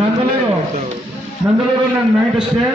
Nandaluru night stay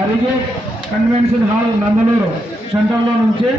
అరిగే convention hall Nandaluru సెంటర్లో నుంచి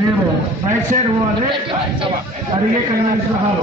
మీరు రైట్ సైడ్ పోవాలి. అరిగే కన్వెన్షన్ హాల్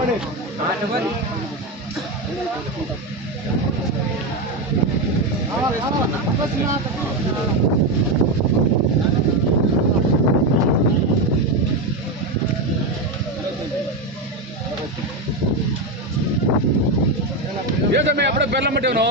ఏదో మేము ఎప్పుడో బెల్లం పెట్టాను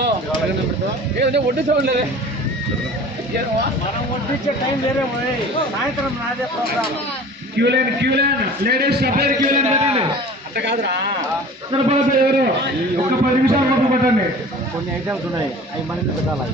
ఏదో వడ్డీ చూడలేదు మనం వడ్డించే టైం వేరే సాయంత్రం నాదే program. Queue line ladies separate queue line పెట్టండి. అట్ట కాదురా ఎవరు ఒక 10 నిమిషాలు మొదలు పెట్టండి. కొన్ని ఐటమ్స్ ఉన్నాయి, అవి మనకి పెట్టాలి.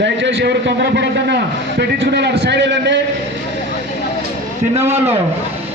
దయచేసి ఎవరు తొందరపడద్దన్నా పెట్టించుకునే అటు సైడ్ వెళ్ళండి. తిన్నవాళ్ళు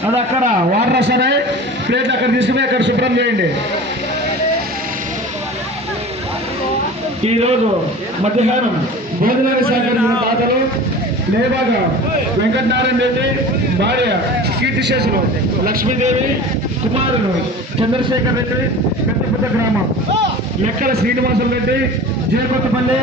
అది అక్కడ వాటర్ వస్తాయి, ప్లేట్లు అక్కడ తీసుకుని అక్కడ శుభ్రం చేయండి. ఈరోజు మధ్యాహ్నం భోజనాన్ని సహకరించిన దాతలు లేబాగా వెంకటనారాయణ రెడ్డి, భార్య కీర్తిశేషులు లక్ష్మీదేవి, కుమారులు చంద్రశేఖర్ రెడ్డి, పెద్దపుట్ట గ్రామం, లెక్కల శ్రీనివాసులు రెడ్డి, జయకొత్తపల్లి,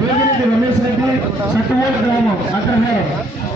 వేగిరెడ్డి రమేష్ రెడ్డి, సట్టుమూల గ్రామం అగ్రహారం,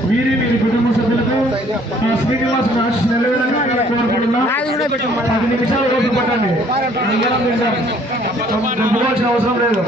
వీరి కుటుంబ సభ్యులకు శ్రీనివాసులు ఆశీస్సు నిలవేయాలని కోరుకుంటున్నాం. 10 నిమిషాలు రోజు పట్టండి. పంపుకోవాల్సిన అవసరం లేదు.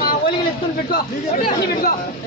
మా ఒలిగిలు ఎత్తుకుని పెట్టుకో.